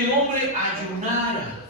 que el hombre ayunara,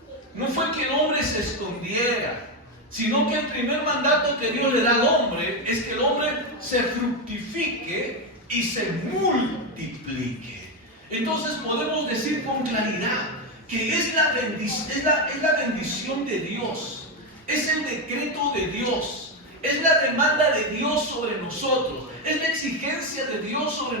no fue que el hombre se escondiera, sino que el primer mandato que Dios le da al hombre es que el hombre se fructifique y se multiplique. Entonces podemos decir con claridad que es la bendición de Dios, es el decreto de Dios, es la demanda de Dios sobre nosotros, es la exigencia de Dios sobre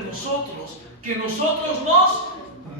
nosotros, que nosotros nos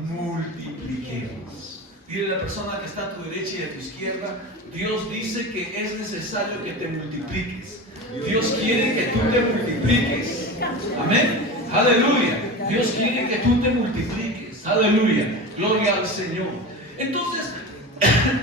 multipliquemos. Dile a la persona que está a tu derecha y a tu izquierda: Dios dice que es necesario que te multipliques. Dios quiere que tú te multipliques. Amén. Aleluya. Dios quiere que tú te multipliques. Aleluya. Gloria al Señor. Entonces,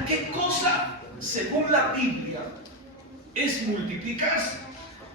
¿qué cosa, según la Biblia, es multiplicarse?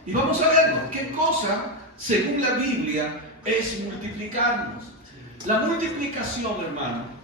Y vamos a verlo. ¿Qué cosa, según la Biblia, es multiplicarnos? La multiplicación, hermano,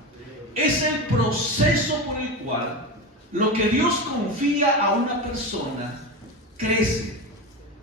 es el proceso por el cual lo que Dios confía a una persona crece,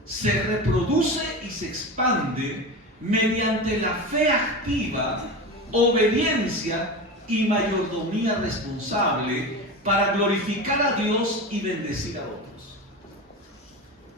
se reproduce y se expande mediante la fe activa, obediencia y mayordomía responsable para glorificar a Dios y bendecir a otros.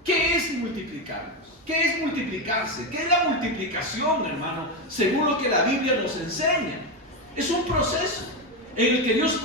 ¿Qué es multiplicarnos? ¿Qué es multiplicarse? ¿Qué es la multiplicación, hermano? Según lo que la Biblia nos enseña. Es un proceso en el que Dios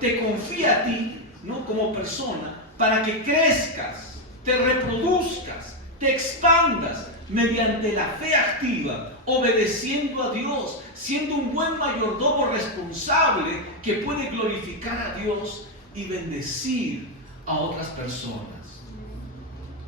te confía a ti, ¿no?, como persona, para que crezcas, te reproduzcas, te expandas mediante la fe activa, obedeciendo a Dios, siendo un buen mayordomo responsable que puede glorificar a Dios y bendecir a otras personas.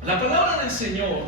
La palabra del Señor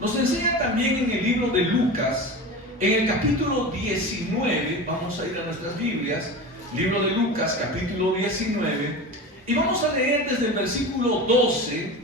nos enseña también en el libro de Lucas, en el capítulo 19, vamos a ir a nuestras Biblias, libro de Lucas, capítulo 19, y vamos a leer desde el versículo 12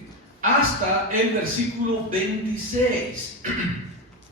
hasta el versículo 26.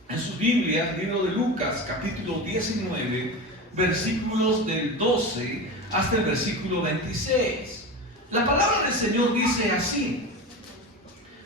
En sus Biblias, libro de Lucas, capítulo 19, versículos del 12 hasta el versículo 26. La palabra del Señor dice así: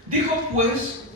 dijo pues,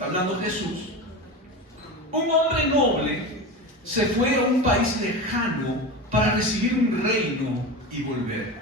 hablando Jesús, un hombre noble se fue a un país lejano para recibir un reino y volver.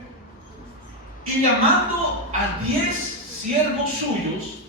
Y llamando a 10 siervos suyos,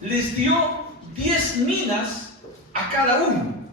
les dio 10 minas a cada uno.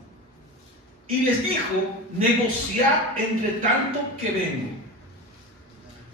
Y les dijo: negociad entre tanto que vengo.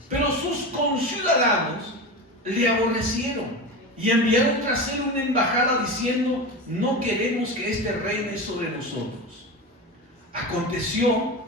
Pero sus conciudadanos le aborrecieron y enviaron tras él una embajada diciendo: no queremos que éste reine sobre nosotros. Aconteció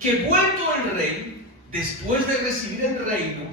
que, vuelto el rey, después de recibir el reino,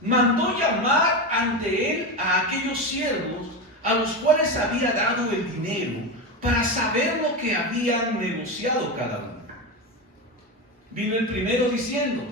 mandó llamar ante él a aquellos siervos a los cuales había dado el dinero, para saber lo que habían negociado cada uno. Vino el primero diciendo: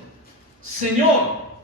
Señor,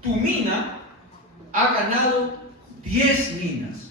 tu mina ha ganado 10 minas.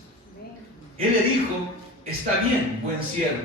Él le dijo: está bien, buen siervo,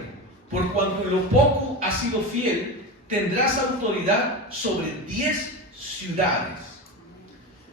por cuanto en lo poco has sido fiel, tendrás autoridad sobre 10 ciudades.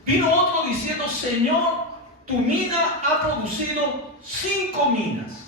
Vino otro diciendo: Señor, tu mina ha producido 5 minas.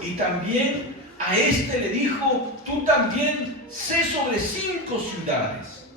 Y también a este le dijo: tú también sé sobre 5 ciudades.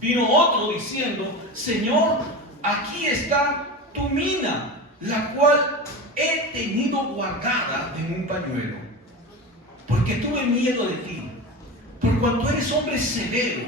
Vino otro diciendo: Señor, aquí está tu mina, la cual he tenido guardada en un pañuelo, porque tuve miedo de ti, por cuanto eres hombre severo,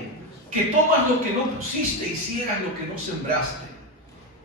que tomas lo que no pusiste y ciegas lo que no sembraste.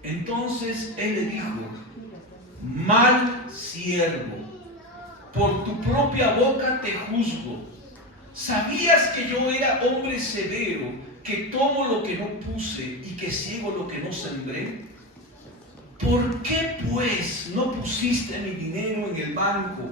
Entonces él le dijo: mal siervo, por tu propia boca te juzgo. ¿Sabías que yo era hombre severo, que tomo lo que no puse y que ciego lo que no sembré? ¿Por qué pues no pusiste mi dinero en el banco,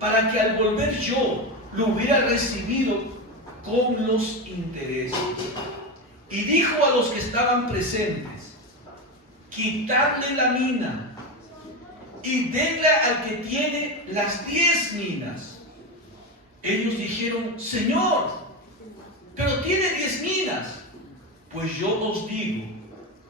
para que al volver yo lo hubiera recibido con los intereses? Y dijo a los que estaban presentes: quitadle la mina y denla al que tiene las 10 minas. Ellos dijeron: Señor, pero tiene 10 minas. Pues yo os digo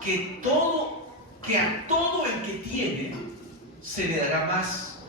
que a todo el que tiene se le dará más,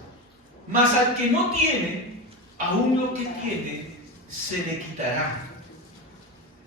mas al que no tiene, aún lo que tiene se le quitará.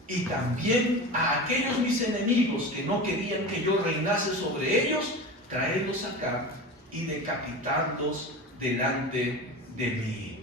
Y también a aquellos mis enemigos que no querían que yo reinase sobre ellos, traerlos acá y decapitarlos delante de mí.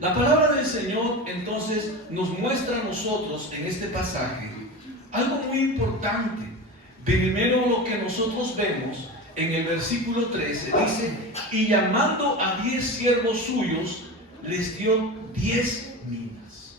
La palabra del Señor entonces nos muestra a nosotros en este pasaje algo muy importante. Primero lo que nosotros vemos en el versículo 13 dice: y llamando a 10 siervos suyos, les dio 10 minas.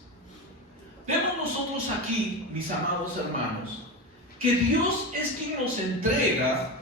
Vemos nosotros aquí, mis amados hermanos, que Dios es quien nos entrega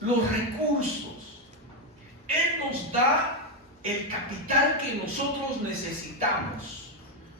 los recursos. Él nos da el capital que nosotros necesitamos.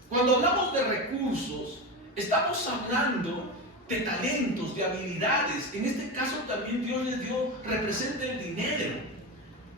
Cuando hablamos de recursos, estamos hablando de talentos, de habilidades. En este caso también Dios les dio, representa el dinero.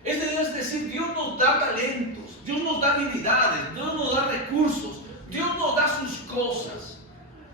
Es decir, Dios nos da talentos, Dios nos da habilidades, Dios nos da recursos, Dios nos da sus cosas.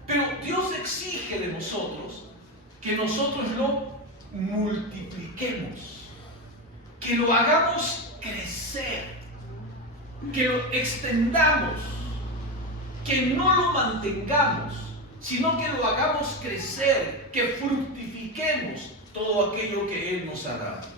Pero Dios exige de nosotros que nosotros lo multipliquemos, que lo hagamos crecer, que lo extendamos, que no lo mantengamos, sino que lo hagamos crecer, que fructifiquemos todo aquello que Él nos ha dado.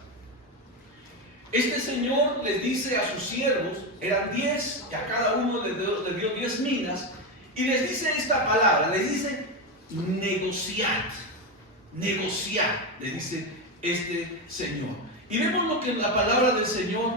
Este Señor les dice a sus siervos, eran 10, y a cada uno le dio 10 minas, y les dice esta palabra, les dice negociad, les dice este Señor. Y vemos lo que en la palabra del Señor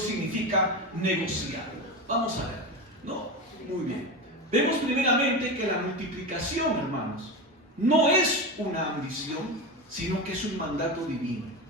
significa negociar. Vamos a ver, ¿no? Muy bien. Vemos primeramente que la multiplicación, hermanos, no es una ambición, sino que es un mandato divino.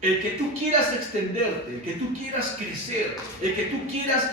El que tú quieras extenderte, el que tú quieras crecer, el que tú quieras,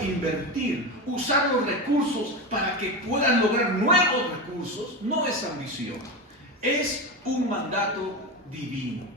invertir, usar los recursos para que puedas lograr nuevos recursos, no es ambición, es un mandato divino.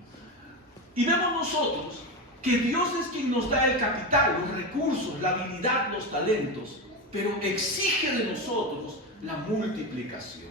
Y vemos nosotros que Dios es quien nos da el capital, los recursos, la habilidad, los talentos, pero exige de nosotros la multiplicación.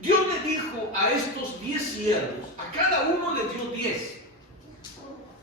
Dios le dijo a estos 10 siervos, a cada uno le dio 10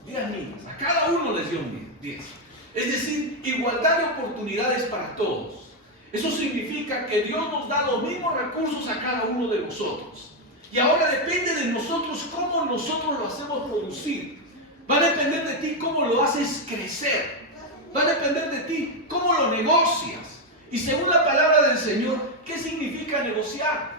minas, a cada uno les dio 10. Es decir, igualdad de oportunidades para todos. Eso significa que Dios nos da los mismos recursos a cada uno de nosotros. Y ahora depende de nosotros cómo nosotros lo hacemos producir. Va a depender de ti cómo lo haces crecer. Va a depender de ti cómo lo negocias. Y según la palabra del Señor, ¿qué significa negociar?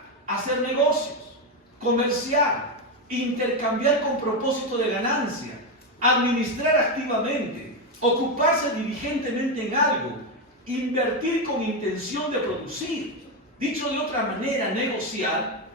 Hacer negocios, comerciar, intercambiar con propósito de ganancia, administrar activamente, ocuparse diligentemente en algo, invertir con intención de producir. Dicho de otra manera, negociar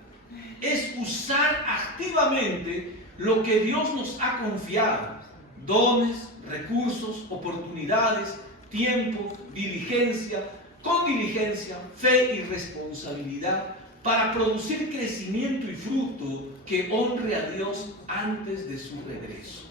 es usar activamente lo que Dios nos ha confiado: dones, recursos, oportunidades, tiempo, diligencia, con diligencia, fe y responsabilidad, para producir crecimiento y fruto que honre a Dios antes de su regreso.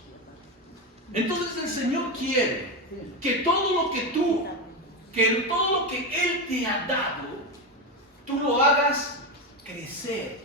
Entonces el Señor quiere que todo lo que Él te ha dado, tú lo hagas crecer.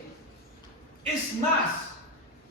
Es más,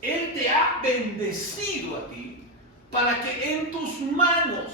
Él te ha bendecido a ti para que en tus manos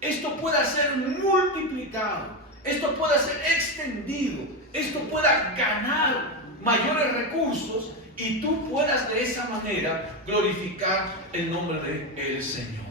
esto pueda ser multiplicado, esto pueda ser extendido, esto pueda ganar mayores recursos y tú puedas de esa manera glorificar el nombre del Señor.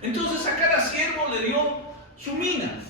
Entonces a cada siervo le dio su mina.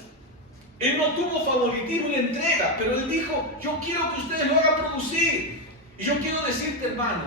Él no tuvo favoritismo en la entrega, pero él dijo: yo quiero que ustedes lo hagan producir. Y yo quiero decirte, hermano,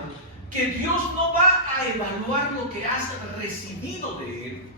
que Dios no va a evaluar lo que has recibido de Él,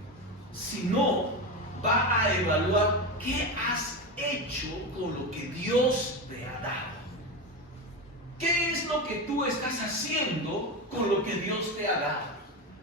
sino va a evaluar qué has hecho con lo que Dios te ha dado. ¿Qué es lo que tú estás haciendo con lo que Dios te ha dado?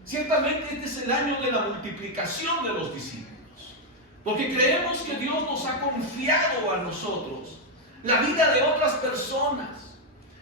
Ciertamente este es el año de la multiplicación de los discípulos, porque creemos que Dios nos ha confiado a nosotros la vida de otras personas,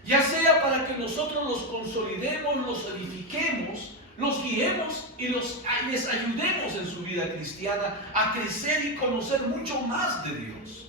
ya sea para que nosotros los consolidemos, los edifiquemos, los guiemos y les ayudemos en su vida cristiana a crecer y conocer mucho más de Dios.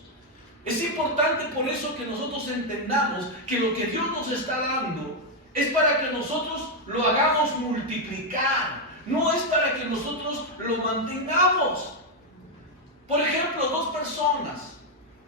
Es importante por eso que nosotros entendamos que lo que Dios nos está dando es para que nosotros lo hagamos multiplicar, no es para que nosotros lo mantengamos.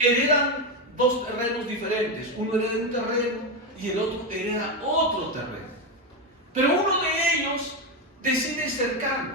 heredan dos terrenos diferentes. Uno hereda un terreno y el otro hereda otro terreno. Pero uno de ellos decide cercarlo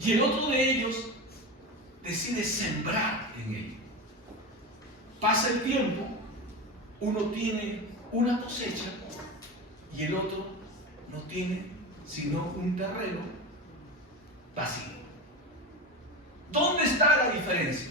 y el otro de ellos decide sembrar en él. Pasa el tiempo, uno tiene una cosecha y el otro no tiene sino un terreno vacío. ¿Dónde está la diferencia?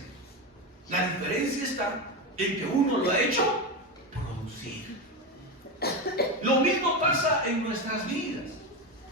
La diferencia está en que uno lo ha hecho producir. Lo mismo pasa en nuestras vidas.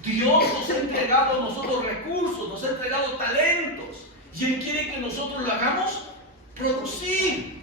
Dios nos ha entregado a nosotros recursos, nos ha entregado talentos y Él quiere que nosotros lo hagamos producir.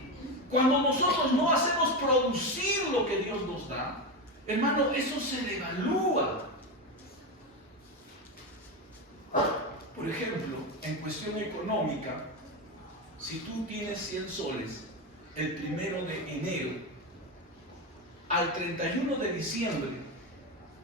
Cuando nosotros no hacemos producir lo que Dios nos da, hermano, eso se devalúa. Por ejemplo, en cuestión económica, si tú tienes 100 soles el 1 de enero, al 31 de diciembre,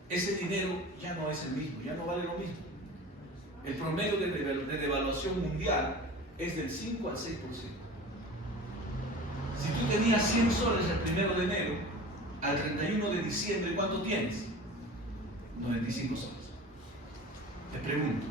ese dinero ya no es el mismo, ya no vale lo mismo. El promedio de devaluación mundial es del 5 al 6%. Si tú tenías 100 soles el 1 de enero, al 31 de diciembre, ¿cuánto tienes? 95 soles. Te pregunto,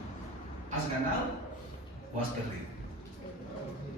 ¿has ganado o has perdido?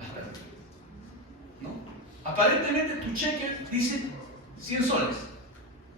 Has perdido, ¿no? Aparentemente tu cheque dice 100 soles,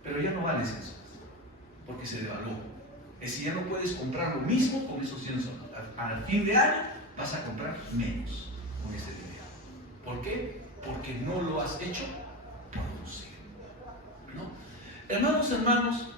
pero ya no vale 100 soles, porque se devaluó. Es decir, ya no puedes comprar lo mismo con esos 100 soles. Al fin de año vas a comprar menos con ese dinero. ¿Por qué? Porque no lo has hecho producir, ¿no? Hermanos,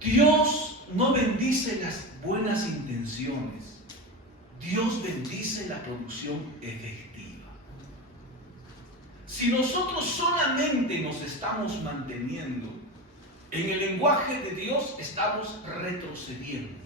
Dios no bendice las buenas intenciones. Dios bendice la producción efectiva. Si nosotros solamente nos estamos manteniendo en el lenguaje de Dios, estamos retrocediendo.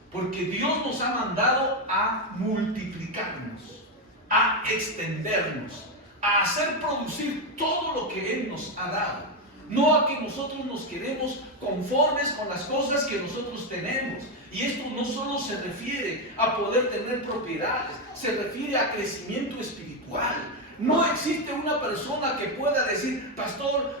Porque Dios nos ha mandado a multiplicarnos, a extendernos, a hacer producir todo lo que Él nos ha dado. No a que nosotros nos quedemos conformes con las cosas que nosotros tenemos. Y esto no solo se refiere a poder tener propiedades, se refiere a crecimiento espiritual. No existe una persona que pueda decir, pastor,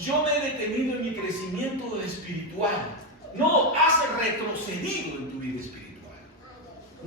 yo me he detenido en mi crecimiento espiritual. No, has retrocedido en tu vida espiritual.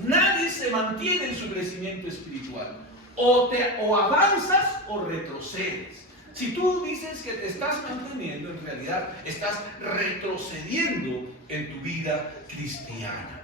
Nadie se mantiene en su crecimiento espiritual. O avanzas o retrocedes. Si tú dices que te estás manteniendo, en realidad estás retrocediendo en tu vida cristiana.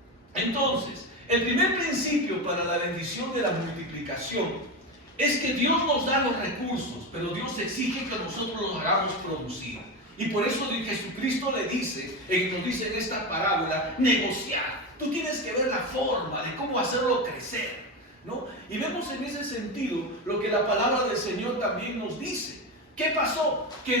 Entonces, el primer principio para la bendición de la multiplicación es que Dios nos da los recursos, pero Dios exige que nosotros los hagamos producir. Y por eso Jesucristo nos dice en esta parábola, negociar. Tú tienes que ver la forma de cómo hacerlo crecer, ¿no? Y vemos en ese sentido lo que la palabra del Señor también nos dice. ¿Qué pasó? Que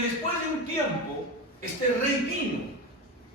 después de un tiempo, este rey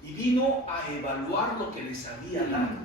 vino a evaluar lo que les había dado.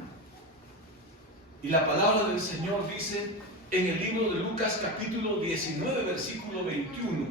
Y la palabra del Señor dice en el libro de Lucas capítulo 19 versículo 21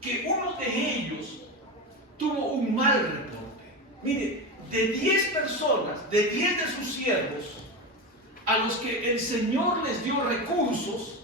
que uno de ellos tuvo un mal reporte. Mire, de 10 personas, de 10 de sus siervos, a los que el Señor les dio recursos,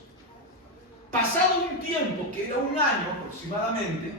pasado un tiempo, que era un año aproximadamente,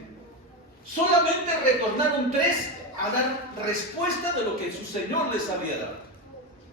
solamente retornaron 3 a dar respuesta de lo que su Señor les había dado.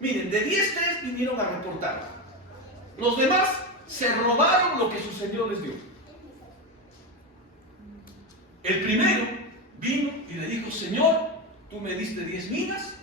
Miren, de 10, 3 vinieron a reportar. Los demás se robaron lo que su Señor les dio. El primero vino y le dijo, Señor, tú me diste 10 minas,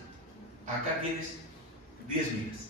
acá tienes 10 minas.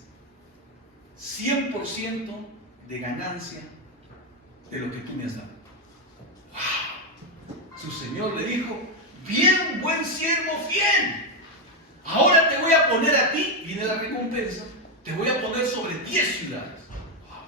100% de ganancia de lo que tú me has dado. ¡Wow! Su Señor le dijo, bien, buen siervo fiel. Ahora te voy a poner a ti, viene la recompensa, te voy a poner sobre 10 ciudades. ¡Wow!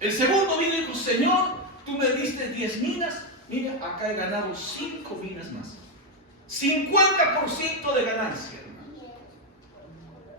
El segundo vino y dijo, Señor, tú me diste 10 minas, mira, acá he ganado 5 minas más. 50% de ganancia, hermano.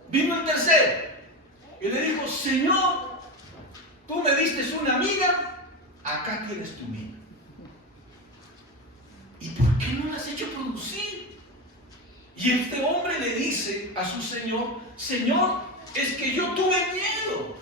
Vino el tercero y le dijo, Señor, tú me diste una mina, acá tienes tu mina. ¿Y por qué no la has hecho producir? Y este hombre le dice a su Señor, Señor, es que yo tuve miedo.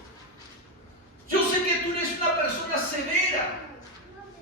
Yo sé que tú eres una persona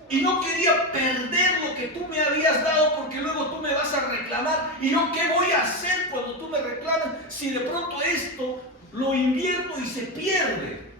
Y no quería perder lo que tú me habías dado porque luego tú me vas a reclamar. ¿Y yo qué voy a hacer cuando tú me reclames si de pronto esto lo invierto y se pierde?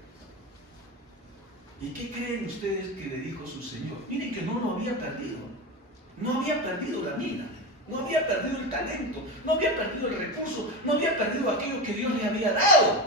¿Y qué creen ustedes que le dijo su Señor? Miren que no lo había perdido. No había perdido la mina. No había perdido el talento. No había perdido el recurso. No había perdido aquello que Dios le había dado.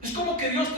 Es como que Dios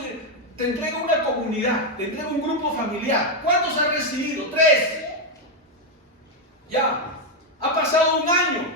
te entrega una comunidad, te entrega un grupo familiar. ¿Cuántos has recibido? 3. Ya. Ha pasado un año.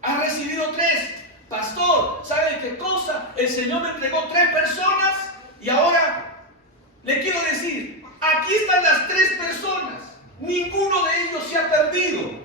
Has recibido 3. Pastor, ¿sabe qué cosa? El Señor me entregó 3 personas y ahora le quiero decir, aquí están las 3 personas. Ninguno de ellos se ha perdido.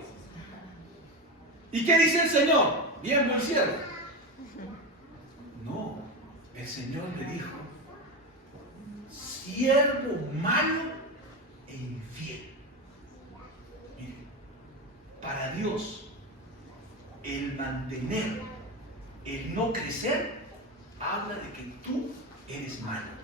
¿Y qué dice el Señor? Bien, buen siervo. No, el Señor le dijo, siervo malo e infiel. Mire, para Dios, el mantener, el no crecer, habla de que tú eres malo.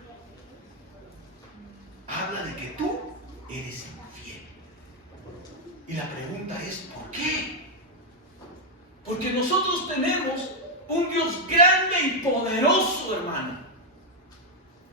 Habla de que tú eres infiel. Y la pregunta es, ¿por qué? Porque nosotros tenemos un Dios grande y poderoso, hermano.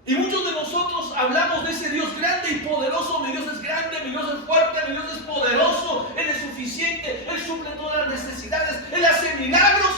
Y muchos de nosotros hablamos de ese Dios grande y poderoso. Mi Dios es grande, mi Dios es fuerte, mi Dios es poderoso, Él es suficiente, Él suple todas las necesidades, Él hace milagros.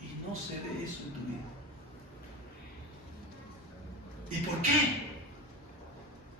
Y no se ve eso en tu vida. ¿Y por qué?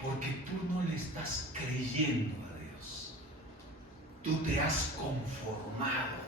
Porque tú no le estás creyendo a Dios. Tú te has conformado.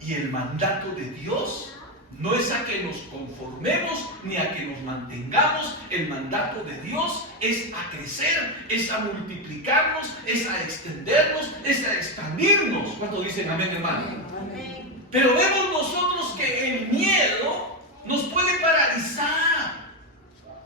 Y el mandato de Dios no es a que nos conformemos ni a que nos mantengamos. El mandato de Dios es a crecer, es a multiplicarnos, es a extendernos, es a expandirnos. ¿Cuánto dicen amén, hermano? Amén. Pero vemos nosotros que el miedo nos puede paralizar.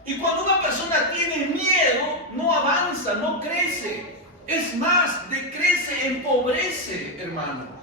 Y cuando una persona tiene miedo, no avanza, no crece. Es más, decrece, empobrece, hermano.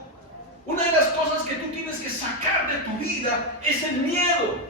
Una de las cosas que tú tienes que sacar de tu vida es el miedo.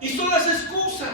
Y son las excusas.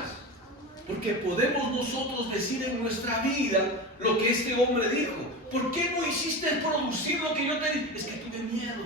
Porque podemos nosotros decir en nuestra vida lo que este hombre dijo. ¿Por qué no hiciste producir lo que yo te dije? Es que tuve miedo.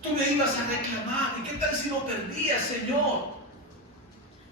Tú me ibas a reclamar. ¿Y qué tal si lo perdías, Señor?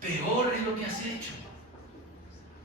Peor es lo que has hecho.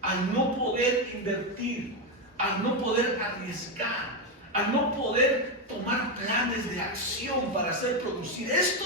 Al no poder invertir, al no poder arriesgar, al no poder tomar planes de acción para hacer producir esto,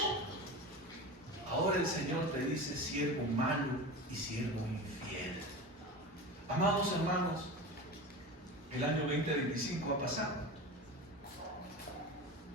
ahora el Señor te dice siervo malo y siervo infiel. Amados hermanos, el año 2025 ha pasado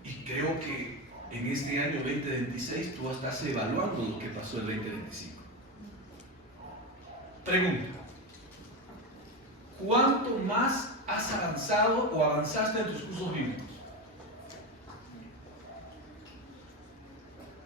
y creo que en este año 2026 tú estás evaluando lo que pasó el 2025. Pregunta: ¿cuánto más has avanzado o avanzaste en tus cursos bíblicos?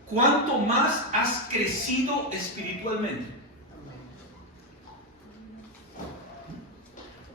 ¿Cuánto más has crecido espiritualmente?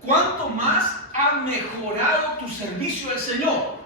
¿Cuánto más ha mejorado tu servicio al Señor?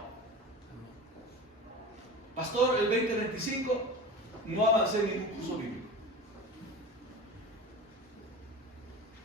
Pastor, el 2025 no avancé en ningún curso bíblico.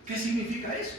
¿Qué significa eso?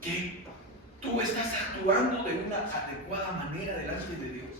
Que tú estás actuando de una adecuada manera delante de Dios.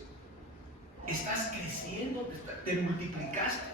¿Estás creciendo? ¿Te multiplicaste?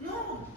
No.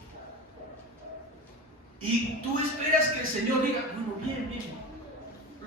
Y tú esperas que el Señor diga, bueno, bien,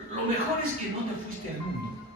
lo mejor es que no te fuiste al mundo.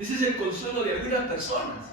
Ese es el consuelo de algunas personas.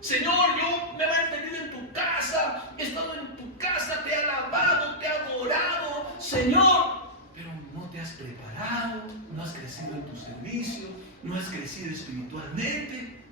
Señor, yo me he mantenido en tu casa, he estado en tu casa, te he alabado, te he adorado, Señor, pero no te has preparado, no has crecido en tu servicio, no has crecido espiritualmente.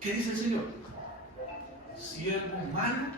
¿Qué dice el Señor? Siervo malo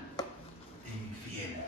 e infiel.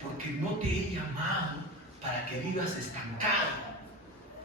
Porque no te he llamado para que vivas estancado.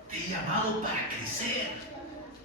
Te he llamado para crecer.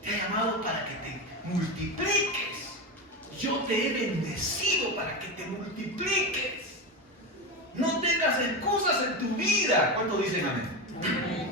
Te he llamado para que te multipliques. Yo te he bendecido para que te multipliques. No tengas excusas en tu vida. ¿Cuántos dicen amén? Amén.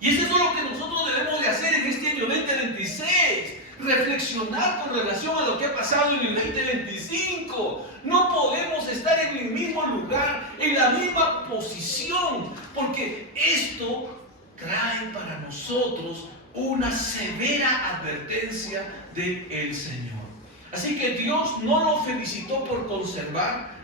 Y eso es lo que nosotros debemos de hacer en este año 2026. Reflexionar con relación a lo que ha pasado en el 2025. No podemos estar en el mismo lugar, en la la misma posición, porque esto trae para nosotros una severa advertencia del Señor. Así que Dios no lo felicitó por conservar,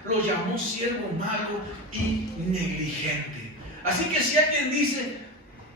lo llamó siervo malo y negligente. Así que si alguien dice,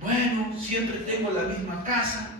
bueno, siempre tengo la misma casa,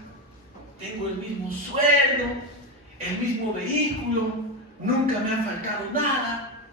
tengo el mismo sueldo, el mismo vehículo, nunca me ha faltado nada,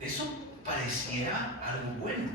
eso pareciera algo bueno.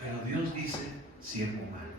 Pero Dios dice, siervo malo,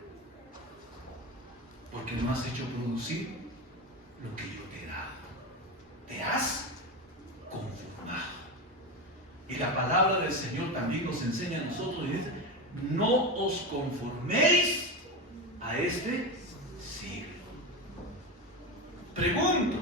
porque no has hecho producir lo que yo te he dado. Te has conformado. Y la palabra del Señor también nos enseña a nosotros y dice, no os conforméis a este siglo. Pregunto,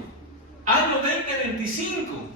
año 2025,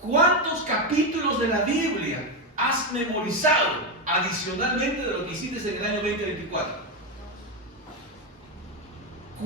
¿cuántos capítulos de la Biblia has memorizado adicionalmente de lo que hiciste en el año 2024?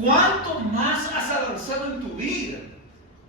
¿Cuánto más has avanzado en tu vida?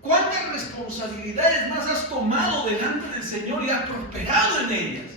¿Cuántas responsabilidades más has tomado delante del Señor y has prosperado en ellas?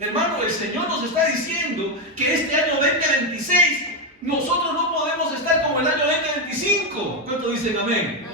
Hermano, el Señor nos está diciendo que este año 2026 nosotros no podemos estar como el año 2025. ¿Cuántos dicen amén?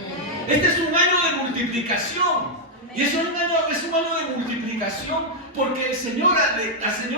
Este es un año de multiplicación. Y es un año de multiplicación porque el Señor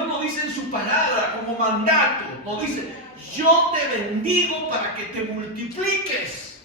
nos dice en su palabra como mandato, nos dice, yo te bendigo para que te multipliques.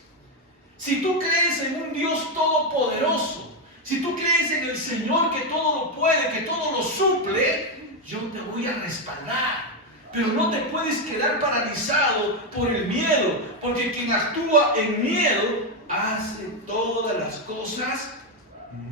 Si tú crees en un Dios todopoderoso, si tú crees en el Señor que todo lo puede, que todo lo suple, yo te voy a respaldar. Pero no te puedes quedar paralizado por el miedo, porque quien actúa en miedo hace todas las cosas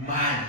mal.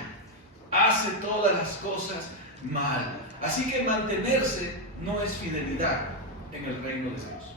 Hace todas las cosas mal. Así que mantenerse no es fidelidad en el reino de Dios.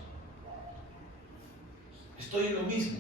Estoy en lo mismo,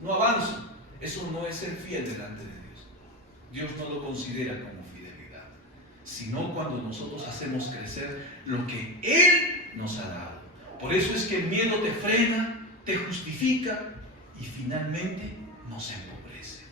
no avanzo. Eso no es ser fiel delante de Dios. Dios no lo considera como fidelidad, sino cuando nosotros hacemos crecer lo que Él nos ha dado. Por eso es que el miedo te frena, te justifica y finalmente nos empobrece.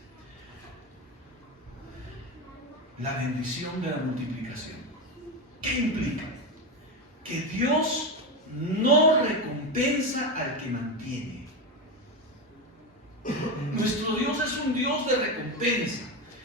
La bendición de la multiplicación, ¿qué implica? Que Dios no recompensa al que mantiene. Nuestro Dios es un Dios de recompensa.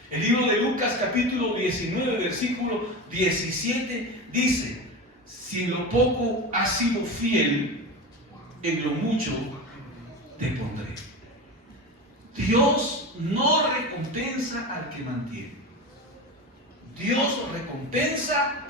El libro de Lucas capítulo 19 versículo 17 dice, si en lo poco has sido fiel, en lo mucho te pondré. Dios no recompensa al que mantiene. Dios recompensa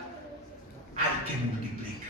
al que multiplica.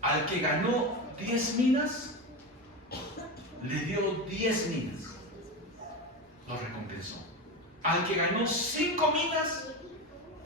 Al que ganó 10 minas, le dio 10 minas. Lo recompensó. Al que ganó 5 minas,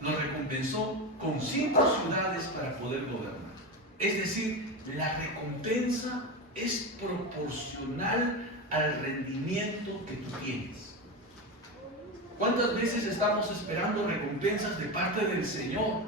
lo recompensó con 5 ciudades para poder gobernar. Es decir, la recompensa es proporcional al rendimiento que tú tienes. ¿Cuántas veces estamos esperando recompensas de parte del Señor,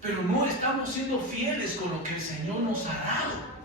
pero no estamos siendo fieles con lo que el Señor nos ha dado?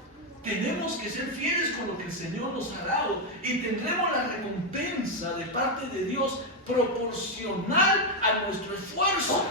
Tenemos que ser fieles con lo que el Señor nos ha dado y tendremos la recompensa de parte de Dios proporcional a nuestro esfuerzo.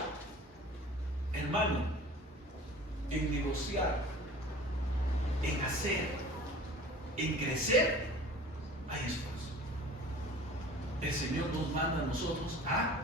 Hermano, en negociar, en hacer, en crecer, hay esfuerzo. El Señor nos manda a nosotros a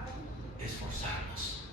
esforzarnos.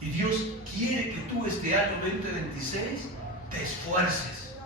Y Dios quiere que tú este año 2026 te esfuerces.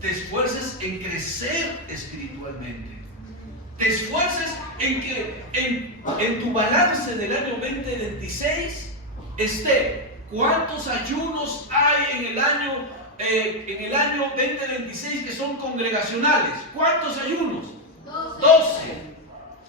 Te esfuerces en crecer espiritualmente. Te esfuerces en que en tu balance del año 2026 esté cuántos ayunos hay en el año 2026 que son congregacionales. ¿Cuántos ayunos? 12.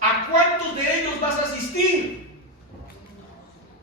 ¿A cuántos de ellos vas a asistir?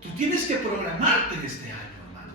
Tú tienes que programarte en este año, hermano.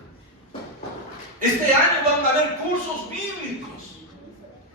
Este año van a haber cursos bíblicos.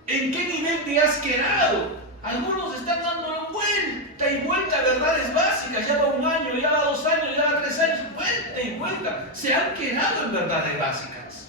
¿En qué nivel te has quedado? Algunos están dando vuelta y vuelta a verdades básicas. Ya va 1 año, ya va 2 años, ya va 3 años. Vuelta y vuelta. Se han quedado en verdades básicas.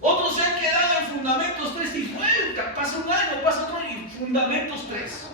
Otros se han quedado en fundamentos 3 y vuelta. Pasa 1 año, pasa otro y fundamentos 3.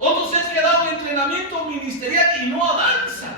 Otros se han le ha dado entrenamiento ministerial y no avanza.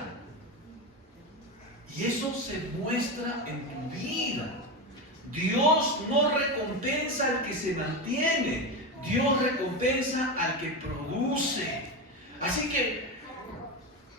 Y eso se muestra en tu vida. Dios no recompensa al que se mantiene, Dios recompensa al que produce. Así que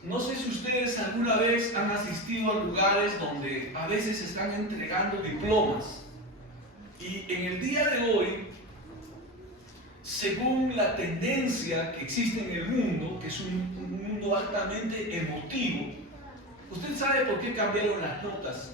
no sé si ustedes alguna vez han asistido a lugares donde a veces están entregando diplomas. Y en el día de hoy, según la tendencia que existe en el mundo, que es un mundo altamente emotivo, ¿usted sabe por qué cambiaron las notas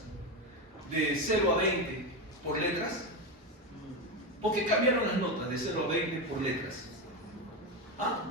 de 0 a 20 por letras? ¿Por qué cambiaron las notas de 0 a 20 por letras? ¿Ah?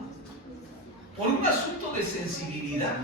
Por un asunto de sensibilidad.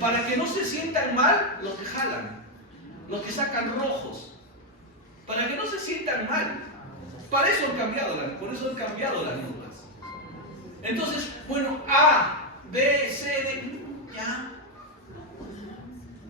Para que no se sientan mal los que jalan, los que sacan rojos. Para que no se sientan mal. Para eso han cambiado por eso han cambiado las notas. Entonces, bueno, A, B, C, D, ya.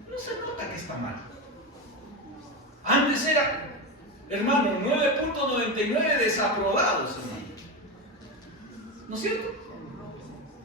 No se nota que está mal. Antes era, hermano, 9.99 desaprobados, hermano. ¿No es cierto?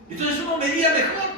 Entonces uno medía mejor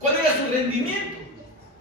cuál era su rendimiento.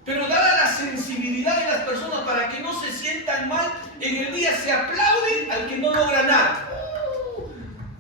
Pero dada la sensibilidad de las personas para que no se sientan mal, en el día se aplaude al que no logra nada.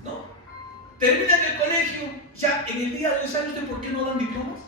¿No? Terminan el colegio, ya en el día de hoy, ¿sabe usted por qué no dan diplomas?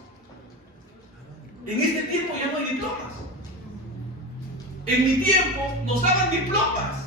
En este tiempo ya no hay diplomas. En mi tiempo nos daban diplomas.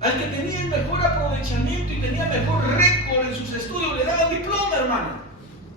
Al que tenía el mejor aprovechamiento y tenía mejor récord en sus estudios le daban diploma, hermano.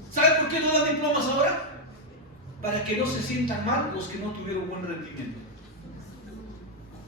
¿Sabe por qué no dan diplomas ahora? Para que no se sientan mal los que no tuvieron buen rendimiento.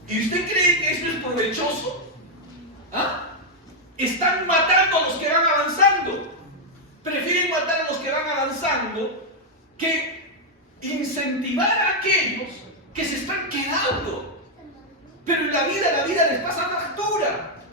¿Y usted cree que eso es provechoso? ¿Ah? Están matando a los que van avanzando. Prefieren matar a los que van avanzando que incentivar a aquellos que se están quedando. Pero en la vida les pasa factura.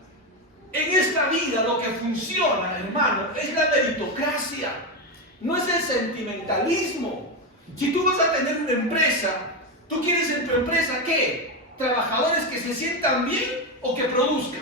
En esta vida lo que funciona, hermano, es la meritocracia. No es el sentimentalismo. Si tú vas a tener una empresa, ¿tú quieres en tu empresa qué? ¿Trabajadores que se sientan bien o que produzcan?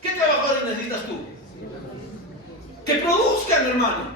¿Qué trabajadores necesitas tú? Que produzcan, hermano.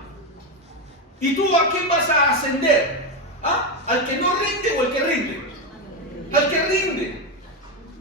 ¿Y tú a quién vas a ascender? ¿Ah? ¿Al que no rinde o al que rinde? Al que rinde.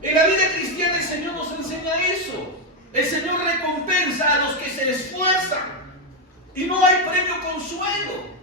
En la vida cristiana el Señor nos enseña eso. El Señor recompensa a los que se esfuerzan. Y no hay premio consuelo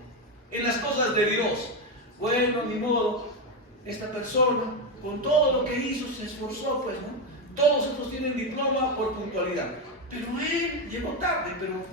en las cosas de Dios. Bueno, ni modo, esta persona con todo lo que hizo se esforzó, pues, ¿no? Todos estos tienen diploma por puntualidad. Pero él llegó tarde, pero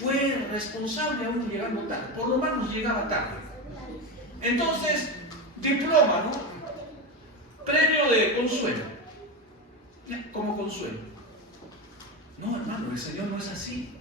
fue responsable aún llegando tarde. Por lo menos llegaba tarde. Entonces, diploma, ¿no? Premio de consuelo. Como consuelo. No, hermano, el Señor no es así.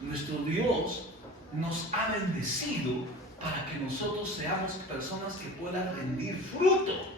Nuestro Dios nos ha bendecido para que nosotros seamos personas que puedan rendir fruto.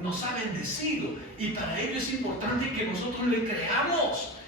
Nos ha bendecido y para ello es importante que nosotros le creamos.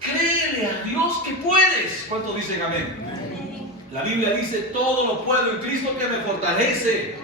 Créele a Dios que puedes. ¿Cuántos dicen amén? Amén. La Biblia dice: todo lo puedo en Cristo que me fortalece.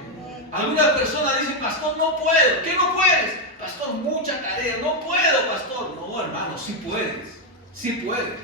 Algunas personas dicen: pastor, no puedo. ¿Qué no puedes? Pastor, mucha tarea. No puedo, pastor. No, hermano, sí puedes. Sí puedes.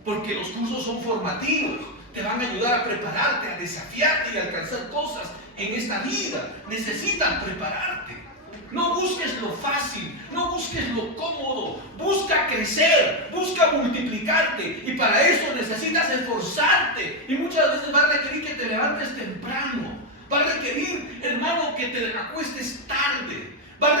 Porque los cursos son formativos. Te van a ayudar a prepararte, a desafiarte y a alcanzar cosas en esta vida. Necesitan prepararte. No busques lo fácil, no busques lo cómodo. Busca crecer, busca multiplicarte. Y para eso necesitas esforzarte. Y muchas veces va a requerir que te levantes temprano. Va a requerir, hermano, que te acuestes tarde. Va a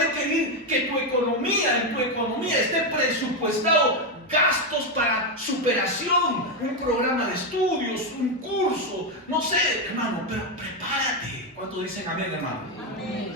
requerir que en tu economía esté presupuestado gastos para superación, un programa de estudios, un curso, no sé, hermano, pero prepárate. ¿Cuántos dicen amén, hermano? Amén.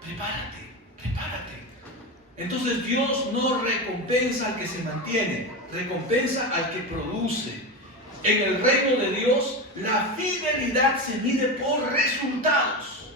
Prepárate. Entonces Dios no recompensa al que se mantiene, recompensa al que produce. En el reino de Dios, la fidelidad se mide por resultados.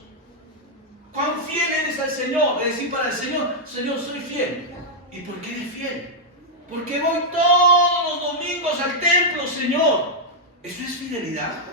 ¿Cuán fiel eres al Señor? Es decir, para el Señor, Señor, soy fiel. ¿Y por qué eres fiel? Porque voy todos los domingos al templo, Señor. ¿Eso es fidelidad?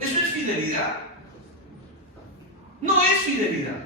¿Eso es fidelidad? No es fidelidad.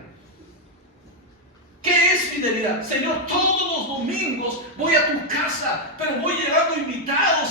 ¿Qué es fidelidad? Señor, todos los domingos voy a tu casa, pero voy llegando invitado,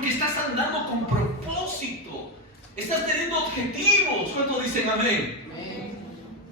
porque estás andando con propósito. Estás teniendo objetivos. ¿Cuántos dicen amén?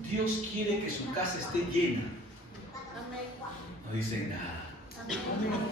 Dios quiere que su casa esté llena. No dicen nada.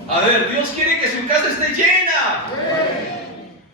A ver, Dios quiere que su casa esté llena.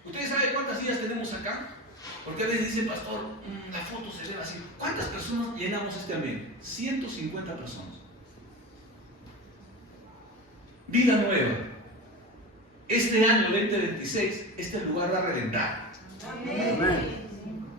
¿Ustedes saben cuántas sillas tenemos acá? Porque a veces dice, pastor, la foto se ve así. ¿Cuántas personas llenamos este amén? 150 personas. Vida nueva. Este año 2026, este lugar va a reventar. Amén.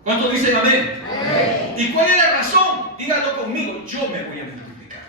¿Cuántos dicen amén? Amén? ¿Y cuál es la razón? Dígalo conmigo, yo me voy a multiplicar.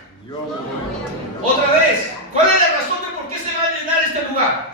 Otra vez, ¿cuál es la razón de por qué se va a llenar este lugar?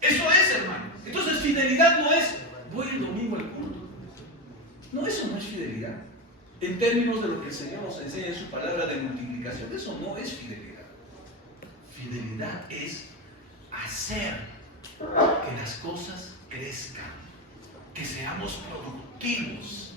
Eso es, hermano. Entonces, fidelidad no es, voy el domingo al culto. No, eso no es fidelidad. En términos de lo que el Señor nos enseña en su palabra de multiplicación, eso no es fidelidad. Fidelidad es hacer que las cosas crezcan, que seamos productivos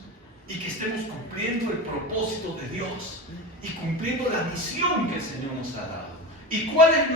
y que estemos cumpliendo el propósito de Dios y cumpliendo la misión que el Señor nos ha dado. ¿Y cuál es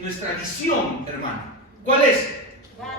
nuestra visión, hermano? ¿Cuál es?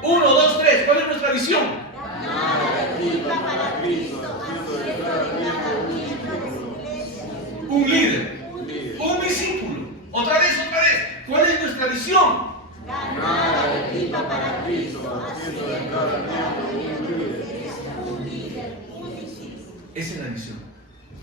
1, 2, 3. ¿Cuál es nuestra visión? Ganar vida para Cristo, haciendo de cada miembro de su iglesia Un líder, un discípulo. Otra vez. ¿Cuál es nuestra visión? Ganar vida para Cristo, haciendo de cada miembro de su iglesia un líder, un discípulo. Esa es la visión.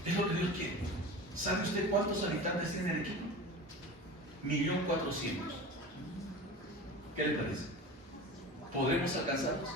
Es lo que Dios quiere. ¿Sabe usted cuántos habitantes tiene el equipo? 1.400.000. ¿Qué le parece? ¿Podremos alcanzarlos?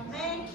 Amén.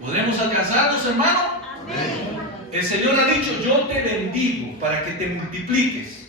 ¿Podremos alcanzarlos, hermano? Amén. El Señor ha dicho, yo te bendigo para que te multipliques.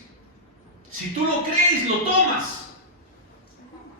Si tú lo crees, lo tomas.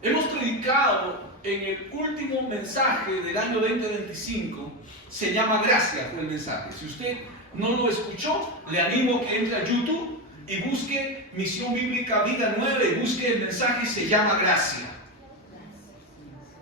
Hemos predicado en el último mensaje del año 2025, se llama Gracia, fue el mensaje. Si usted no lo escuchó, le animo que entre a YouTube y busque Misión Bíblica Vida Nueva y busque el mensaje, se llama Gracia.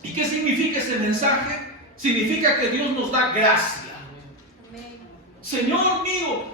¿Y qué significa ese mensaje? Significa que Dios nos da gracia. Señor mío,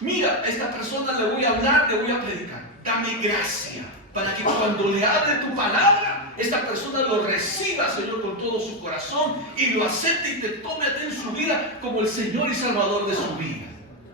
mira, a esta persona le voy a hablar, le voy a predicar. Dame gracia para que cuando le hable tu palabra, esta persona lo reciba, Señor, con todo su corazón y lo acepte y te tome a ti en su vida como el Señor y Salvador de su vida.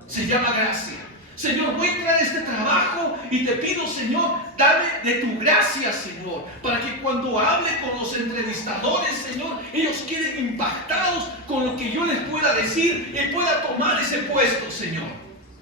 Se llama gracia. Señor, voy a entrar a este trabajo y te pido, Señor, dame de tu gracia, Señor, para que cuando hable con los entrevistadores, Señor, ellos queden impactados con lo que yo les pueda decir y pueda tomar ese puesto, Señor.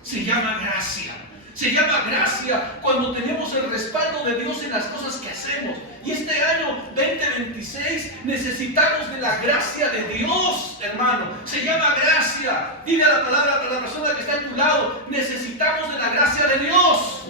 Se llama gracia. Se llama gracia cuando tenemos el respaldo de Dios en las cosas que hacemos. Y este año 2026 necesitamos de la gracia de Dios, hermano. Se llama gracia. Dile la palabra a la persona que está a tu lado. Necesitamos de la gracia de Dios.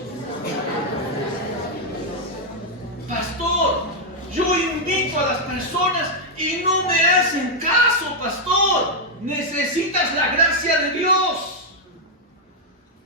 Pastor, yo invito a las personas y no me hacen caso, pastor. Necesitas la gracia de Dios.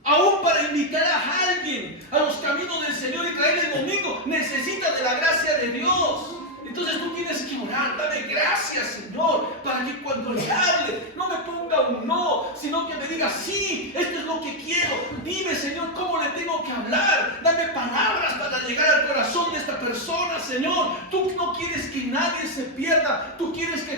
Aún para invitar a alguien a los caminos del Señor y traerle el domingo, necesitas de la gracia de Dios. Entonces tú tienes que orar, dame gracias, Señor, para que cuando le hable, no me ponga un no, sino que me diga, sí, esto es lo que quiero. Dime, Señor, cómo le tengo que hablar. Dame palabras para llegar al corazón de esta persona, Señor. Tú no quieres que nadie se pierda. Tú quieres que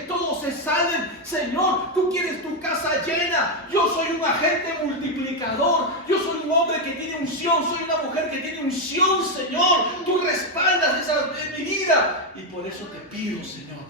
todos se salven, Señor. Tú quieres tu casa llena. Yo soy un agente multiplicador. Yo soy un hombre que tiene unción. Soy una mujer que tiene unción, Señor. Tú respaldas esa en mi vida. Y por eso te pido, Señor,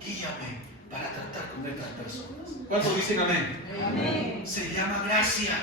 guíame para tratar con estas personas. ¿Cuántos dicen amén? Amén. Se llama gracia.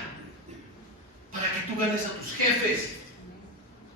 Para que tú ganes a tus jefes,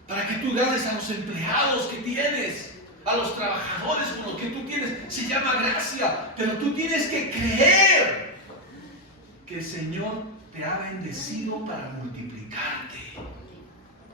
para que tú ganes a los empleados que tienes, a los trabajadores con los que tú tienes. Se llama gracia, pero tú tienes que creer que el Señor te ha bendecido para multiplicarte.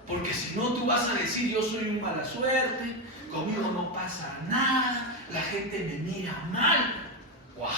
Porque si no, tú vas a decir, yo soy un mala suerte, conmigo no pasa nada, la gente me mira mal. ¡Wow!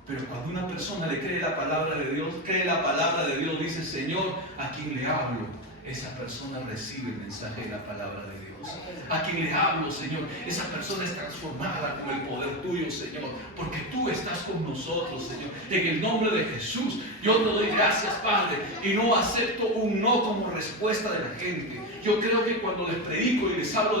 Pero cuando una persona le cree la palabra de Dios, dice, Señor, a quien le hablo, esa persona recibe el mensaje de la palabra de Dios. A quien le hablo, Señor, esa persona es transformada con el poder tuyo, Señor, porque tú estás con nosotros, Señor. En el nombre de Jesús, yo te doy gracias, Padre, y no acepto un no como respuesta de la gente. Yo creo que cuando les predico y les hablo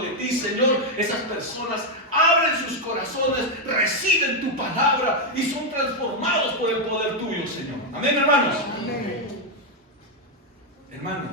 de ti, Señor, esas personas abren sus corazones, reciben tu palabra y son transformados por el poder tuyo, Señor. Amén, hermanos. Amén. Hermano,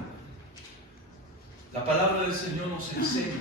la palabra del Señor nos enseña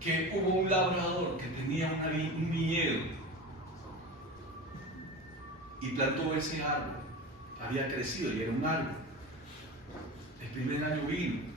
que hubo un labrador que tenía un viñedo y plantó ese árbol. Había crecido y era un árbol. El primer año vino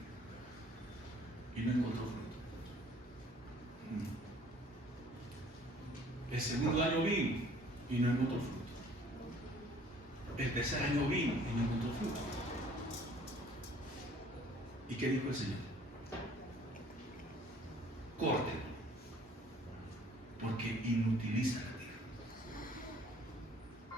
y no encontró fruto. El segundo año vino y no encontró fruto. El tercer año vino y no encontró fruto. ¿Y qué dijo el Señor? Córtelo, porque inutiliza la tierra.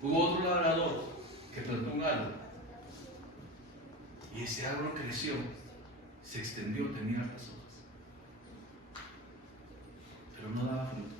Hubo otro labrador que plantó un árbol y ese árbol creció, se extendió, tenía las hojas, pero no daba fruto.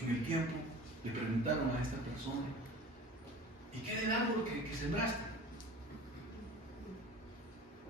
En el tiempo le preguntaron a esta persona: ¿y qué del árbol que sembraste?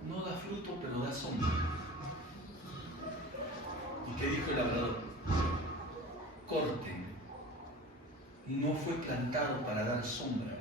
No da fruto, pero da sombra. ¿Y qué dijo el labrador? Corten. No fue plantado para dar sombra,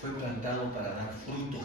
fue plantado para dar fruto.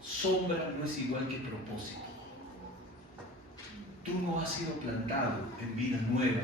Sombra no es igual que propósito. Tú no has sido plantado en vida nueva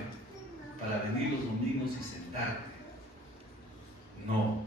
para venir los domingos y sentarte. No,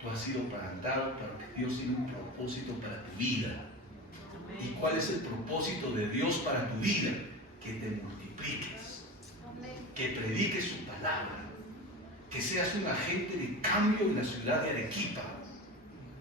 tú has sido plantado para que Dios tiene un propósito para tu vida. ¿Y cuál es el propósito de Dios para tu vida? Que te multipliques, que prediques su palabra, que seas un agente de cambio en la ciudad de Arequipa.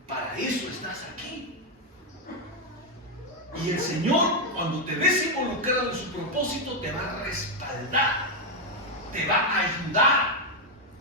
Para eso estás aquí. Y el Señor, cuando te ves involucrado en su propósito, te va a respaldar, te va a ayudar,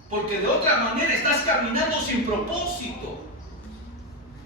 porque de otra manera estás caminando sin propósito.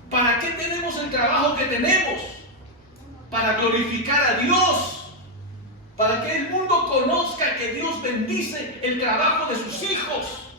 ¿Para qué tenemos el trabajo que tenemos? Para glorificar a Dios, para que el mundo conozca que Dios bendice el trabajo de sus hijos,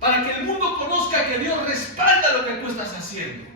para que el mundo conozca que Dios respalda lo que tú estás haciendo,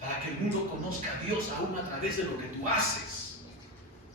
para que el mundo conozca a Dios aún a través de lo que tú haces.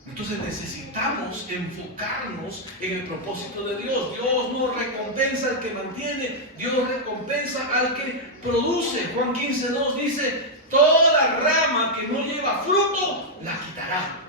Entonces necesitamos enfocarnos en el propósito de Dios. Dios no recompensa al que mantiene, Dios recompensa al que produce. Juan 15:2 dice: toda rama que no lleva fruto, la quitará.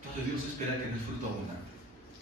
Entonces Dios espera que des fruto abundante.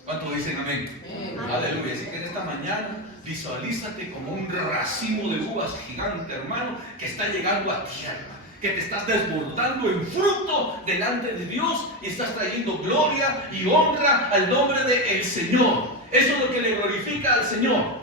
¿Cuántos dicen amén? Aleluya. Así que en esta mañana visualízate como un racimo de uvas gigante, hermano, que está llegando a tierra, que te estás desbordando en fruto delante de Dios y estás trayendo gloria y honra al nombre del Señor. Eso es lo que le glorifica al Señor.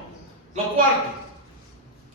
Lo cuarto,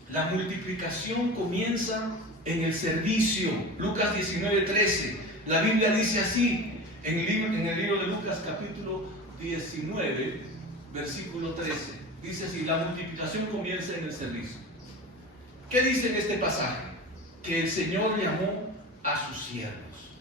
la multiplicación comienza en el servicio. Lucas 19:13. La Biblia dice así, en el libro de Lucas capítulo 19, versículo 13. Dice así: la multiplicación comienza en el servicio. ¿Qué dice en este pasaje? Que el Señor llamó a sus siervos.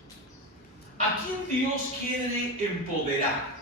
¿A quién Dios quiere empoderar?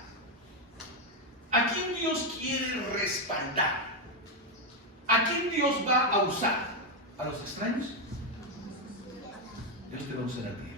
¿A quién Dios quiere respaldar? ¿A quién Dios va a usar? ¿A los extraños? Dios te va a usar a ti.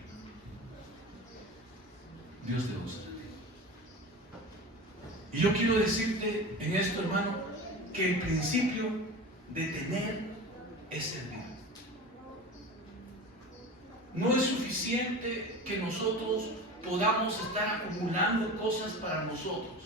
Dios te va a usar a ti. Y yo quiero decirte en esto, hermano, que el principio de tener es servir. No es suficiente que nosotros podamos estar acumulando cosas para nosotros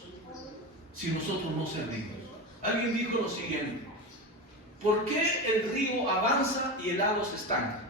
si nosotros no servimos. Alguien dijo lo siguiente: ¿por qué el río avanza y el lago se estanca?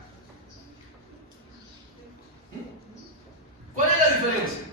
¿Cuál es la diferencia?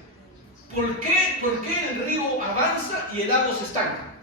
¿Por qué el río avanza y el lago se estanca?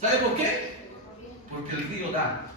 ¿Sabe por qué? Porque el río da,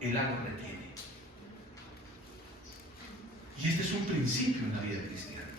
el lago retiene. Y este es un principio en la vida cristiana.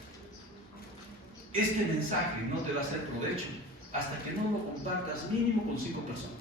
Este mensaje no te va a hacer provecho hasta que no lo compartas mínimo con 5 personas.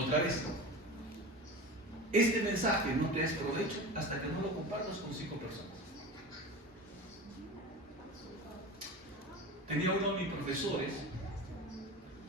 Otra vez, este mensaje no te es provecho hasta que no lo compartas con 5 personas. Tenía uno de mis profesores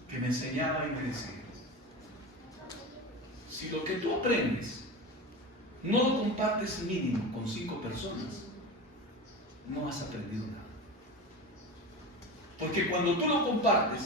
que me enseñaba y me decía: si lo que tú aprendes no lo compartes mínimo con 5 personas, no has aprendido nada. Porque cuando tú lo compartes,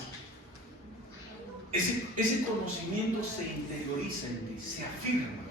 ese conocimiento se interioriza en ti, se afirma.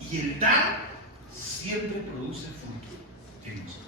Y el dar siempre produce fruto en nosotros.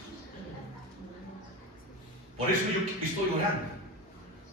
Por eso yo estoy orando,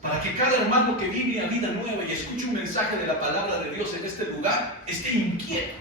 para que cada hermano que viene a Vida Nueva y escuche un mensaje de la palabra de Dios en este lugar, esté inquieto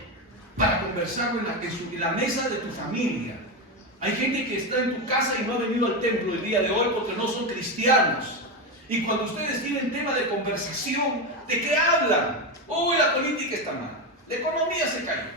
para conversarlo en la mesa de tu familia. Hay gente que está en tu casa y no ha venido al templo el día de hoy porque no son cristianos. Y cuando ustedes tienen tema de conversación, ¿de qué hablan? Uy, la política está mal, la economía se cayó.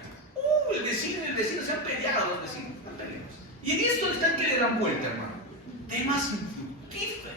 Uy, el vecino se han peleado, los vecinos están peleados. Y en esto están que le dan vuelta, hermano. Temas infructíferos.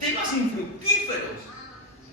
Temas infructíferos.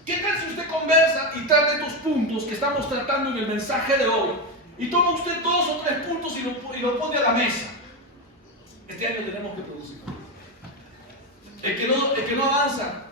¿Qué tal si usted conversa y trata estos puntos que estamos tratando en el mensaje de hoy? Y toma usted 2 o 3 puntos y lo pone a la mesa. Este año tenemos que producir. El que no avanza,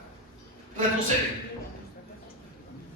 retrocede.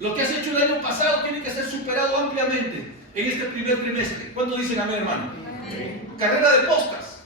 Lo que has hecho el año pasado tiene que ser superado ampliamente en este primer trimestre. ¿Cuánto dicen amén, hermano? Amén. Carrera de postas.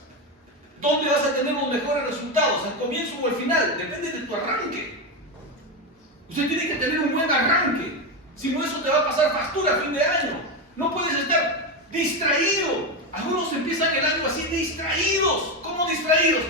¿Dónde vas a tener los mejores resultados? ¿Al comienzo o al final? Depende de tu arranque. Usted tiene que tener un buen arranque. Si no, eso te va a pasar factura a fin de año. No puedes estar distraído. Algunos empiezan el año así distraídos. ¿Cómo distraídos?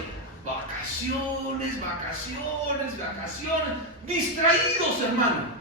Vacaciones, vacaciones, vacaciones. Distraídos, hermano.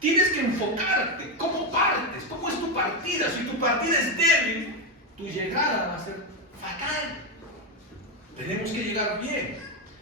Tienes que enfocarte. ¿Cómo partes? ¿Cómo es tu partida? Si tu partida es débil, tu llegada va a ser fatal. Tenemos que llegar bien.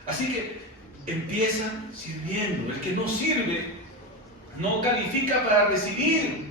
Así que empieza sirviendo. El que no sirve no califica para recibir.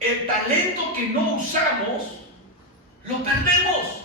El talento que no usamos, lo perdemos.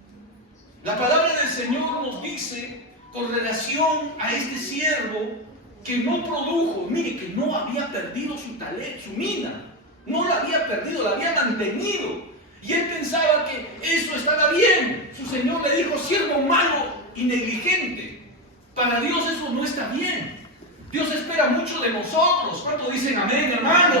La palabra del Señor nos dice, con relación a este siervo, que no produjo, mire, que no había perdido su talento, su mina. No la había perdido, la había mantenido. Y él pensaba que eso estaba bien. Su Señor le dijo: siervo malo y negligente. Para Dios eso no está bien. Dios espera mucho de nosotros. ¿Cuánto dicen amén, hermano?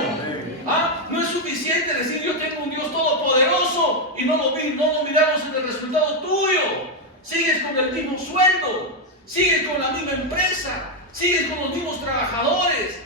¿Ah? No es suficiente decir: yo tengo un Dios todopoderoso y no lo miramos en el resultado tuyo. Sigues con el mismo sueldo, sigues con la misma empresa, sigues con los mismos trabajadores.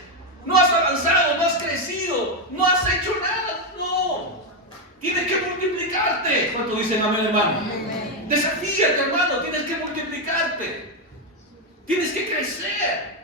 No has avanzado, no has crecido, no has hecho nada. No. Tienes que multiplicarte. ¿Cuánto dicen amén, hermano? Amén. Desafíate, hermano. Tienes que multiplicarte. Tienes que crecer.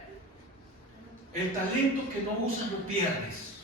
El talento que no usas lo pierdes.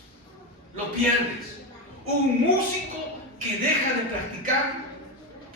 Lo pierdes. Un músico que deja de practicar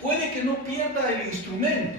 puede que no pierda el instrumento,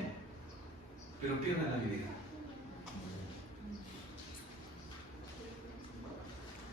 pero pierde la habilidad.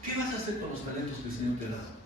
¿Qué vas a hacer con los talentos que el Señor te ha dado?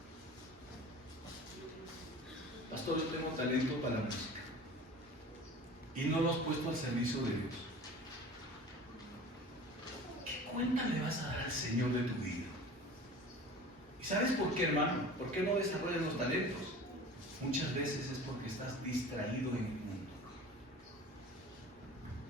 Pastor, yo tengo talento para la música y no lo has puesto al servicio de Dios. ¿Qué cuenta le vas a dar al Señor de tu vida? ¿Y sabes por qué, hermano? ¿Por qué no desarrollas los talentos? Muchas veces es porque estás distraído en el mundo.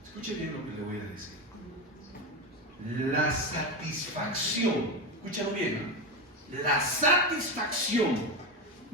Escuche bien lo que le voy a decir. La satisfacción, escúchalo bien, la satisfacción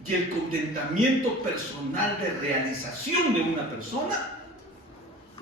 y el contentamiento personal de realización de una persona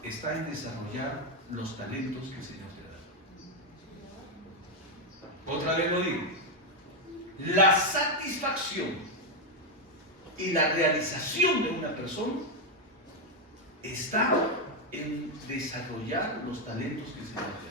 está en desarrollar los talentos que el Señor te da. Otra vez lo digo. La satisfacción y la realización de una persona está en desarrollar los talentos que el Señor te ha dado.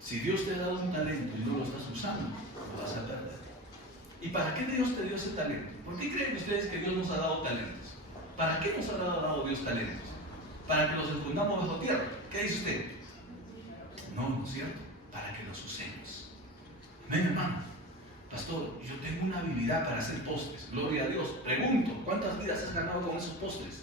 Si Dios te ha dado un talento y no lo estás usando, lo vas a perder. ¿Y para qué Dios te dio ese talento? ¿Por qué creen ustedes que Dios nos ha dado talentos? ¿Para qué nos ha dado Dios talentos? ¿Para que los escondamos bajo tierra? ¿Qué dice usted? No, ¿no es cierto? Para que los usemos. Amén, hermano. Pastor, yo tengo una habilidad para hacer postres. Gloria a Dios. Pregunto, ¿cuántas vidas has ganado con esos postres?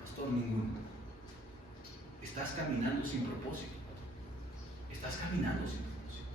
Pastor, ninguno. estás caminando sin propósito. Estás caminando sin propósito.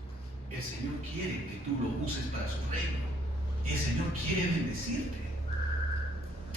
El Señor quiere que tú lo uses para su reino. Y el Señor quiere bendecirte.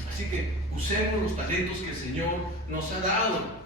Así que usemos los talentos que el Señor nos ha dado.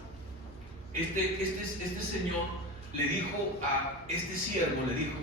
Este Señor le dijo a este siervo, le dijo,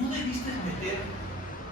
¿no debiste meter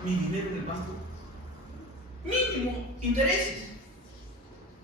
mi dinero en el banco? Mínimo intereses.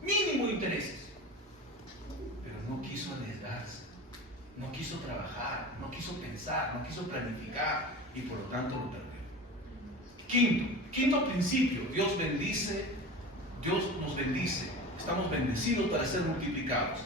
Mínimo intereses. Pero no quiso arriesgarse. No quiso trabajar. No quiso pensar. No quiso planificar. Y por lo tanto lo perdió. Quinto principio. Dios bendice. Dios nos bendice. Estamos bendecidos para ser multiplicados.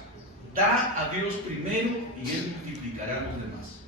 Da a Dios primero y Él multiplicará a los demás.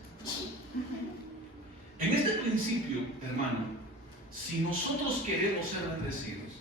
En este principio, hermano, si nosotros queremos ser bendecidos,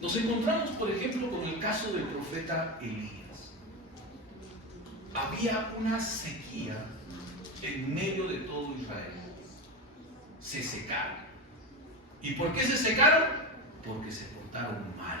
nos encontramos, por ejemplo, con el caso del profeta Elías. Había una sequía en medio de todo Israel. Se secaron. ¿Y por qué se secaron? Porque se portaron mal.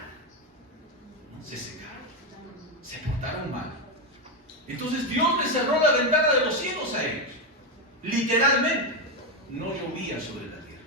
Se secaron. Se portaron mal. Entonces Dios le cerró la ventana de los cielos a ellos. Literalmente, no llovía sobre la tierra.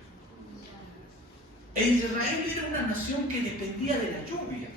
E Israel era una nación que dependía de la lluvia,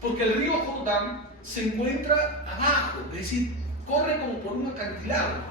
porque el río Jordán se encuentra abajo, es decir, corre como por un acantilado.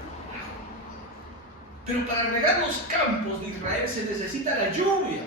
Pero para regar los campos de Israel se necesita la lluvia.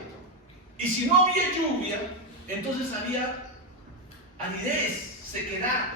Y si no había lluvia, entonces había aridez, sequedad,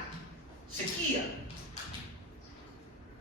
sequía.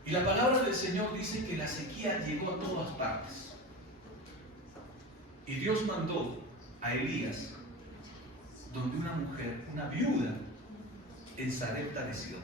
Y la palabra del Señor dice que la sequía llegó a todas partes. Y Dios mandó a Elías donde una mujer, una viuda, en Sarepta de Sidón.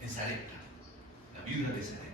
En Sarepta, la viuda de Sarepta.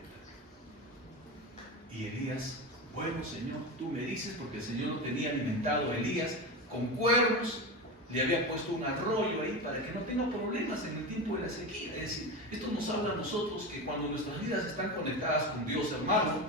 Y Elías, bueno Señor, tú me dices, porque el Señor lo tenía alimentado a Elías con cuervos, le había puesto un arroyo ahí para que no tenga problemas en el tiempo de la sequía. Es decir, esto nos habla a nosotros que cuando nuestras vidas están conectadas con Dios, hermano,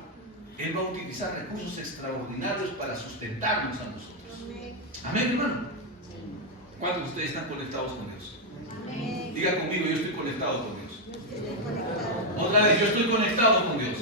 Él va a utilizar recursos extraordinarios para sustentarnos a nosotros. Amén, hermano. ¿Cuántos de ustedes están conectados con Dios? Amén. Diga conmigo, yo estoy conectado con Dios. Otra vez, yo estoy conectado con Dios.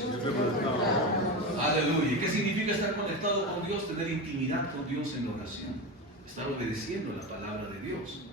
Aleluya. ¿Y qué significa estar conectado con Dios? Tener intimidad con Dios en la oración. Estar obedeciendo la palabra de Dios.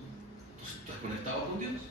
Entonces, ¿estás conectado con Dios?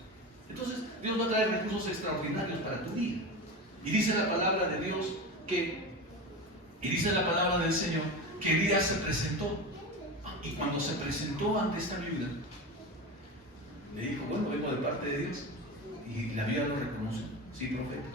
Entonces, Dios va a traer recursos extraordinarios para tu vida. Y dice la palabra de Dios y dice la palabra del Señor que Elías se presentó. Y cuando se presentó ante esta viuda, le dijo, bueno, vengo de parte de Dios. Y la viuda lo reconoce. Sí, profeta.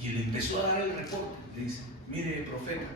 Y le empezó a dar el reporte. Le dice, mire, profeta,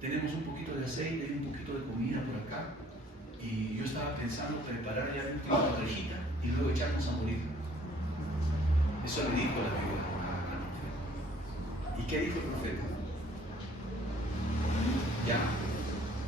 tenemos un poquito de aceite y un poquito de comida por acá. Y yo estaba pensando preparar ya una parrillita y luego echarnos a morir. Eso le dijo la viuda al profeta. ¿Y qué dijo el profeta? Ya,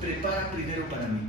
prepara primero para mí.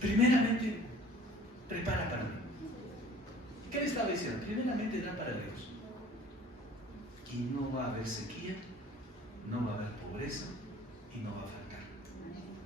Primeramente, prepara para mí. ¿Qué le estaba diciendo? Primeramente da para Dios. Y no va a haber sequía, no va a haber pobreza y no va a faltar.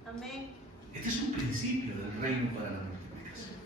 Amén. Este es un principio del reino para la multiplicación.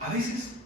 A veces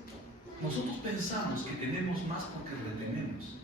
nosotros pensamos que tenemos más porque retenemos.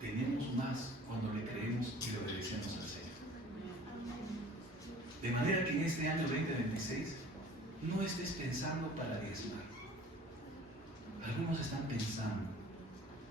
Tenemos más cuando le creemos y le obedecemos al Señor. De manera que en este año 2026 no estés pensando para diezmar. Algunos están pensando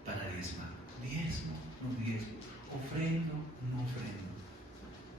para diezmar. Diezmo, no diezmo. Ofrendo, no ofrendo.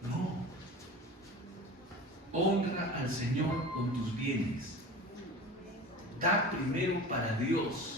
No. Honra al Señor con tus bienes. Da primero para Dios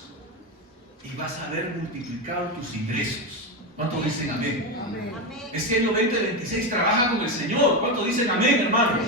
y vas a ver multiplicado tus ingresos. ¿Cuántos dicen amén? Amén. Este año 2026 trabaja con el Señor. ¿Cuántos dicen amén, hermanos?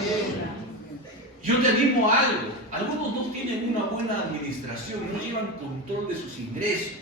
Yo te animo a algo. Algunos no tienen una buena administración, no llevan control de sus ingresos.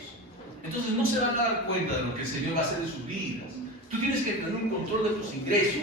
Entonces no se van a dar cuenta de lo que el Señor va a hacer en sus vidas. Tú tienes que tener un control de tus ingresos.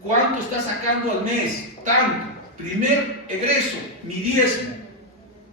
¿Cuánto estás sacando al mes? Tanto. Primer egreso, mi diezmo.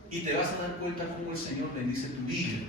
Y te vas a dar cuenta cómo el Señor bendice tu vida.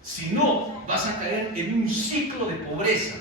Si no, vas a caer en un ciclo de pobreza.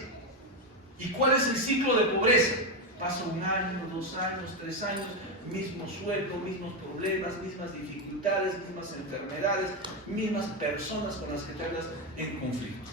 ¿Y cuál es el ciclo de pobreza? Pasa 1 año, 2 años, 3 años, mismo sueldo, mismos problemas, mismas dificultades, mismas enfermedades, mismas personas con las que te andas en conflicto.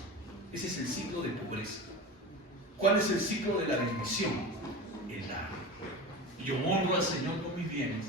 Ese es el ciclo de pobreza. ¿Cuál es el ciclo de la bendición? El dar. Yo honro al Señor con mis bienes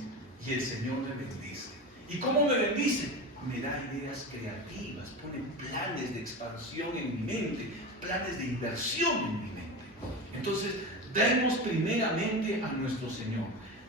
y el Señor me bendice. ¿Y cómo me bendice? Me da ideas creativas, pone planes de expansión en mi mente, planes de inversión en mi mente. Entonces, demos primeramente a nuestro Señor.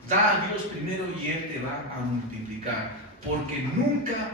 Da a Dios primero y Él te va a multiplicar. Porque nunca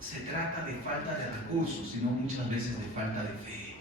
se trata de falta de recursos, sino muchas veces de falta de fe.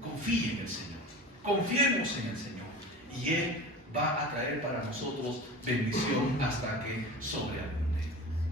Confíe en el Señor. Confiemos en el Señor. Y Él va a traer para nosotros bendición hasta que sobreabunde.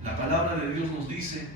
La palabra de Dios nos dice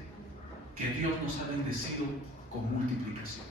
que Dios nos ha bendecido con multiplicación.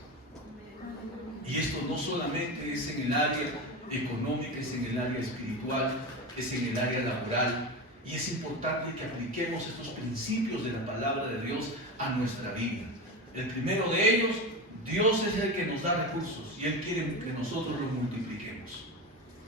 Y esto no solamente es en el área económica, es en el área espiritual, es en el área laboral. Y es importante que apliquemos estos principios de la palabra de Dios a nuestra vida. El primero de ellos, Dios es el que nos da recursos y Él quiere que nosotros los multipliquemos.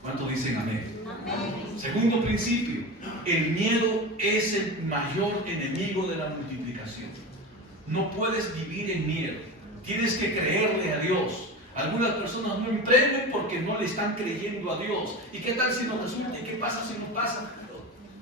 ¿Cuántos dicen amén? Amén. Segundo principio, el miedo es el mayor enemigo de la multiplicación. No puedes vivir en miedo. Tienes que creerle a Dios. Algunas personas no emprenden porque no le están creyendo a Dios. ¿Y qué tal si nos resulta? ¿Y qué pasa si nos pasa?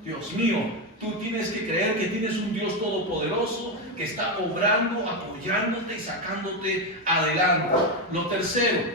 Dios mío, tú tienes que creer que tienes un Dios todopoderoso que está obrando, apoyándote y sacándote adelante. Lo tercero,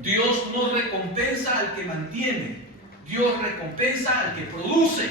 Dios no recompensa al que mantiene. Dios recompensa al que produce.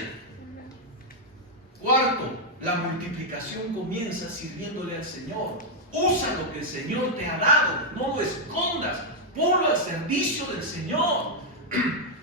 Cuarto, la multiplicación comienza sirviéndole al Señor. Usa lo que el Señor te ha dado, no lo escondas, ponlo al servicio del Señor.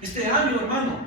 Este año, hermano,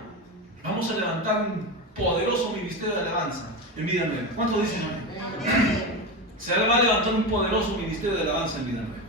vamos a levantar un poderoso ministerio de alabanza en Vida Nueva. ¿Cuántos dicen amén? Se va a levantar un poderoso ministerio de alabanza en Vida Nueva,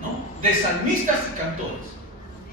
¿no? De salmistas y cantores.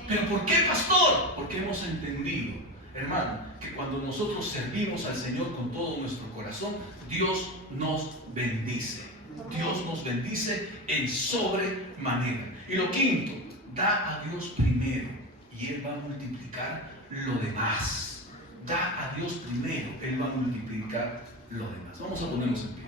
¿Pero por qué, pastor? Porque hemos entendido, hermano, que cuando nosotros servimos al Señor con todo nuestro corazón, Dios nos bendice. Dios nos bendice en sobremanera. Y lo quinto, da a Dios primero y Él va a multiplicar lo demás. Da a Dios primero, Él va a multiplicar lo demás. Vamos a ponernos en pie.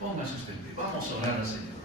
Póngase usted en pie. Vamos a orar al Señor.